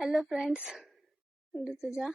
Hello friends, तुझ्या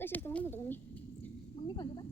तशीच म्हणत होतो मी. मम्मी कोणतं का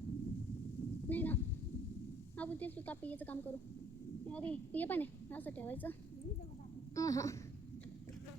नाही ना, आपण तेच कापी याचं काम करू. अरे ये पण आहे असं ठेवायचं. हां हां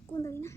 कोंदळी ना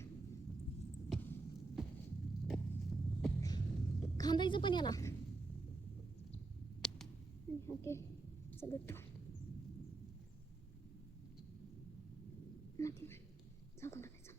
खांदायचं पण याला. ओके सगळं झाकून टाकायचं.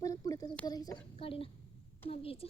परत पुढे तसंच करायचं. काढी ना माप घ्यायचं.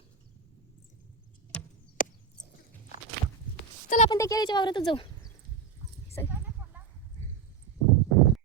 चला आपण त्या केळीच्या वावरातच जाऊ.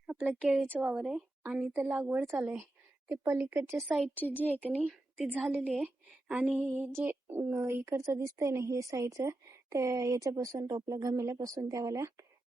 आपलं केळीचं वावर आहे आणि इथं लागवड चालू आहे. ते पलीकडच्या साईडची जी आहे की नाही ती झालेली आहे आणि जे इकडचं दिसतंय ना हे साईडचं ते याच्यापासून टोपल्या घमेल्यापासून त्यावाल्या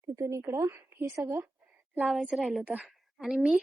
तिथून इकडं हे सगळं लावायचं राहिलं होतं आणि मी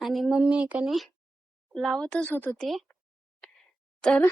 आणि मम्मी एकाने लावतच होत होते. तर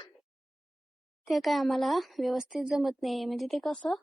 ते काय आम्हाला व्यवस्थित जमत नाही. म्हणजे ते कसं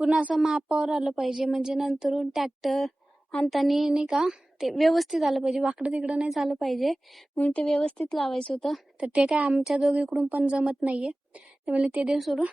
पुन्हा असं मापावर आलं पाहिजे, म्हणजे नंतरून ट्रॅक्टर आणताना नाही का ते व्यवस्थित आलं पाहिजे, वाकडं तिकडं नाही झालं पाहिजे, म्हणून ते व्यवस्थित लावायचं होतं. तर ते काय आमच्या दोघीकडून पण जमत नाहीये. ते म्हणजे ते देव सोडून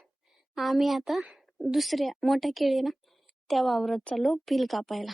आम्ही आता दुसऱ्या मोठ्या केळी ना त्या वावरात चाललो पिल कापायला.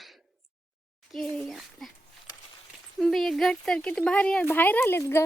केळी आपल्या घट तर किती भारी बाहेर आलेत ग,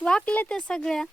वाकले ते सगळ्या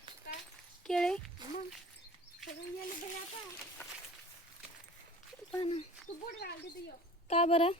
केळी. का बरं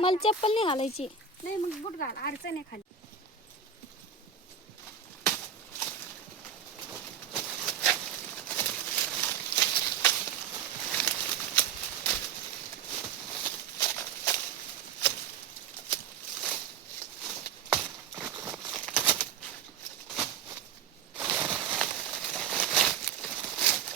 मला चप्पल नाही घालायची? नाही मग बूट घाल, अडचण आहे खाली.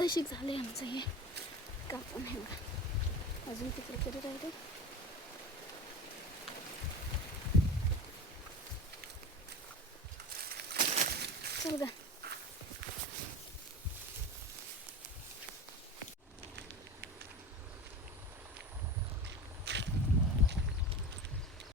तशीच झालंय आमचं हे कापून. हे बघा अजून तिकडे तरी राहिले. चल गा